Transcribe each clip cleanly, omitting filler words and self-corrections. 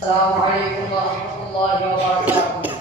السلام عليكم ورحمة الله وبركاته.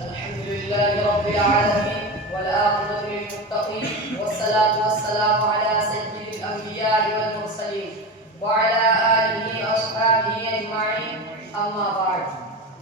الحمد لله رب العالمين والعاقبة للمتقين والصلاة والسلام على سيد الأنبياء والمرسلين وعلى آله وأصحابه أجمعين. أما بعد،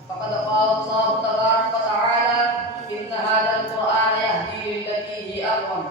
فقد قال الله تبارك وتعالى: إن هذا القرآن يهدي للتي هي أقوم.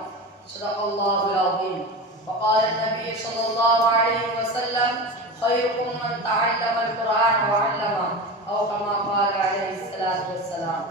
صدق الله العظيم. وقال النبي صلى الله عليه وسلم: خيركم من تعلم القرآن وعلمه، او كما قال علیہ الصلوۃ والسلام.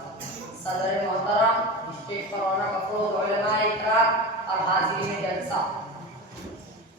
صدر محترم، اسٹیٹ کرونا افروز، علماء اکرام اور حاضرین جلسہ،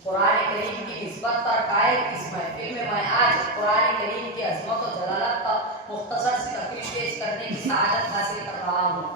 قرآن کریم کی نسبت پر قائل اس محفل میں میں آج قرآن کریم کی عظمت و جلالت پر مختصر سی تقریر پیش کرنے کی سعادت حاصل کر رہا ہوں.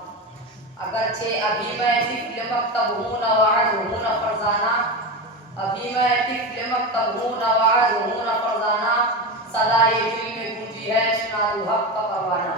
اگرچہ ابھی میں طفل مکتب ہوں نہ واعظ ہوں نہ فرزانہ، ابھی میں طفل مکتب ہوں نہ واعظ ہوں نہ فرزانہ، صدائے دل میں گونجی ہے شناء حق کا پروانہ.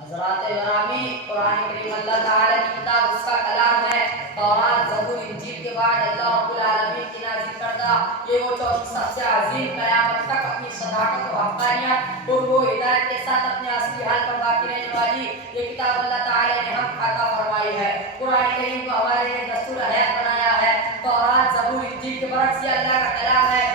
حضرات گرامی، قرآن کریم اللہ تعالیٰ کی کتاب، اس کا کلام ہے. تورات، زبور، انجیل کے بعد اللہ رب العالمین کی نازل کردہ یہ وہ چوتھی سب سے عظیم، قیامت تک اپنی صداقت و حقانیت اور وہ ہدایت کے ساتھ اپنے اصلی حال پر باقی رہنے والی یہ کتاب اللہ تعالیٰ نے ہم عطا فرمائی ہے. قرآن کریم کو ہمارے لیے دستور حیات بنایا ہے. تورات، زبور، انجیل کے برعکس یہ اللہ کا کلام ہے.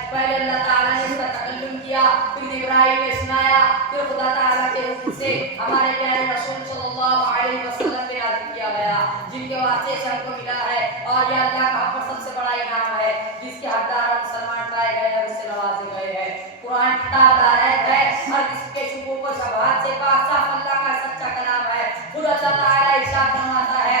پہلے اللہ تعالیٰ نے اس کا تکلم کیا، پھر ابراہیم نے سنایا، پھر خدا تعالیٰ کے حکم سے ہمارے پیارے رسول صلی اللہ علیہ وسلم پہ نازل کیا گیا، جن کے واسطے سے ہم کو ملا ہے. اور یہ اللہ کا ہم پر سب سے بڑا انعام ہے، جس کے حقدار مسلمان پائے گئے اور اس سے نوازے گئے ہیں. قرآن کتاب دارائت ہے، ہر کسی کے شکوک و شبہات سے پاک صاف اللہ کا سچا کلام ہے. خود اللہ تعالیٰ ارشاد فرماتا ہے: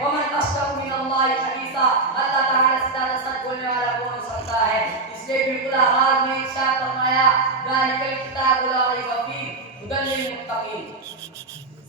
ومن اصدق من اللہ حدیثا، اللہ تعالیٰ سے زیادہ سچ بولنے والا کون ہو سکتا ہے. اس لیے بالکل آغاز میں ارشاد فرمایا: ذالک الکتاب لا ریب فیہ ھدی للمتقین.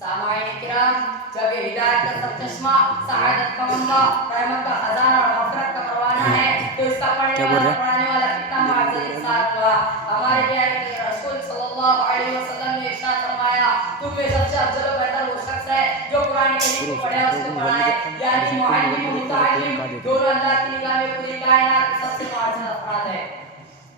سامعین کرام، جب یہ ہدایت کا سرچشمہ، سعادت کا منبع، رحمت کا خزانہ اور مغفرت کا پروانہ ہے، تو اس کا پڑھنے والا پڑھانے والا کتنا معزز انسان ہوگا. ہمارے پیارے رسول صلی اللہ علیہ وسلم نے ارشاد فرمایا: تم میں سب سے افضل و بہتر وہ شخص ہے جو قرآن کریم کو پڑھے اور اس کو پڑھائے. یعنی معلم و متعلم دونوں اللہ کی نگاہ میں پوری کائنات کے سب سے معزز افراد ہیں.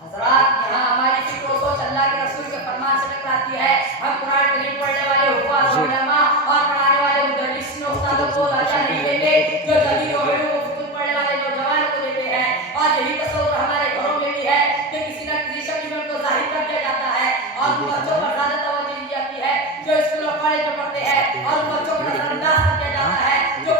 حضرات، یہاں ہماری فکر و سوچ اللہ کے رسول کے فرمان سے ٹکراتی ہے. ہم قرآن کریم پڑھنے والے حفاظ علماء اور پڑھانے والے مدرسین و استادوں کو درجہ نہیں دیتے جو جدید علوم و فنون پڑھنے والے نوجوانوں کو دیتے ہیں. اور یہی تصور ہمارے گھروں میں بھی ہے کہ کسی نہ کسی شکل میں ان کو ظاہر کر دیا جاتا ہے اور ان بچوں پر زیادہ توجہ دی جاتی ہے جو اسکول اور کالج میں پڑھتے ہیں، اور ان بچوں کو نظر انداز کر دیا جاتا ہے جو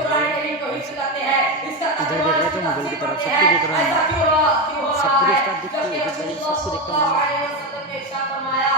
قرآن کریم کو حفظ کرتے ہیں. اس کا ترجمہ اس کی تفسیر پڑھتے ہیں. ایسا کیوں ہو رہا ہے؟ جبکہ رسول اللہ صلی اللہ علیہ وسلم نے ارشاد فرمایا: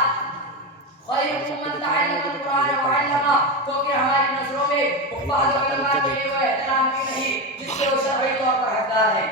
خیرکم من تعلم القرآن وعلمہ. تو پھر ہماری نظروں میں حفاظ علماء کے لیے وہ احترام بھی نہیں جس کے وہ شرعی طور پر حقدار ہے.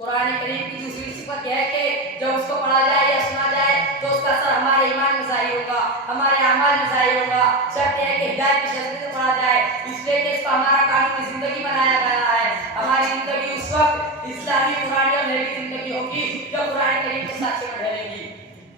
قرآن کریم کی دوسری صفت یہ ہے کہ جب اس کو پڑھا جائے یا سنا جائے تو اس کا اثر ہمارے ایمان میں ظاہر ہوگا، ہمارے اعمال میں ظاہر ہوگا. شرط یہ ہے کہ ہدایت کی شکل سے پڑھا جائے، اس لیے کہ اس کو ہمارا قانون زندگی بنایا گیا ہے. ہماری زندگی اس وقت اسلامی، قرآنی اور نبی زندگی ہوگی جب قرآن کریم کے ساتھ میں ڈھلے گی.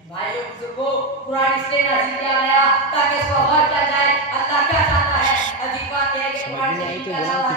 بھائیو بزرگوں، قرآن اس لیے نازل کیا گیا تاکہ اس کو غور کیا جائے اللہ کیا چاہتا ہے. عجیب بات ہے کہ قرآن کریم کے علاوہ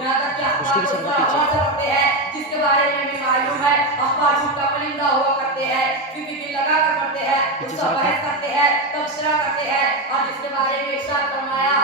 یہاں تک کہ اخبار کو غور سے پڑھتے ہیں جس کے بارے میں بھی معلوم ہے اخبار جھوٹ کا پرندہ ہوا کرتے ہیں، کیونکہ دل لگا کر پڑھتے ہیں، اس کا بحث کرتے ہیں، تبصرہ کرتے ہیں. اور جس کے بارے میں ارشاد فرمایا: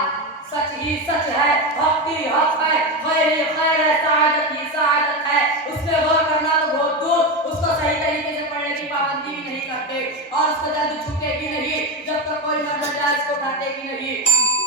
سچ ہی سچ ہے، حق ہی حق ہے، خیر ہی خیر ہے، سعادت ہی سعادت ہے. اس میں غور کرنا تو بہت دور، اس کو صحیح طریقے سے پڑھنے کی پابندی بھی نہیں کرتے اور اس کو جلد چھوٹے بھی نہیں جب تک کوئی مرد جائے اس کو اٹھاتے بھی نہیں.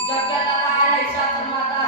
جبکہ اللہ تعالیٰ ارشاد فرماتا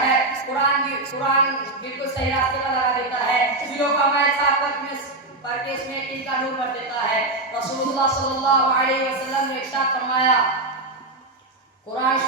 ہے قرآن بالکل صحیح راستے پر لگا دیتا ہے، دلوں کا میل صاف کر کے اس میں یقین کا نور بھر دیتا ہے. رسول اللہ صلی اللہ علیہ وسلم نے ارشاد فرمایا: قرآن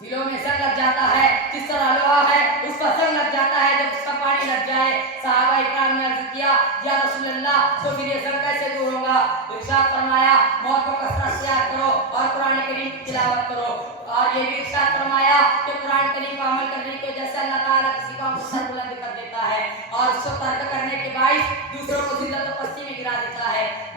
دلوں میں زنگ لگ جاتا ہے، جس طرح لوہا ہے اس کا زنگ لگ جاتا ہے جب اس کا پانی لگ جائے. صحابہ اکرام نے عرض کیا: یا رسول اللہ، تو پھر یہ زنگ کیسے دور ہوگا؟ ارشاد فرمایا: موت کو کثرت سے یاد کرو اور قرآن کریم کی تلاوت کرو. اور یہ بھی ارشاد فرمایا کہ قرآن کریم پر عمل کرنے کی وجہ سے اللہ تعالیٰ کسی کا سر بلند کر دیتا ہے اور اس کو ترک کرنے کے باعث دوسروں کو ذلت و پستی میں گرا دیتا ہے.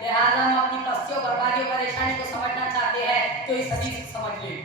لہٰذا ہم اپنی پستیوں، بربادی و پریشانی کو سمجھنا چاہتے ہیں تو اس حدیث کو سمجھ لیں.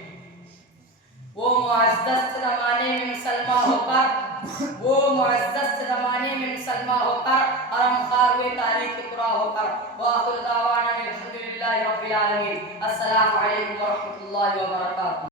وہ معزز زمانے میں مسلمان ہو کر حرم خوار ہوئے، تاریخ کے پورا أوقر وآخر دعوانا الحمد لله رب العالمين. السلام عليكم ورحمة الله وبركاته.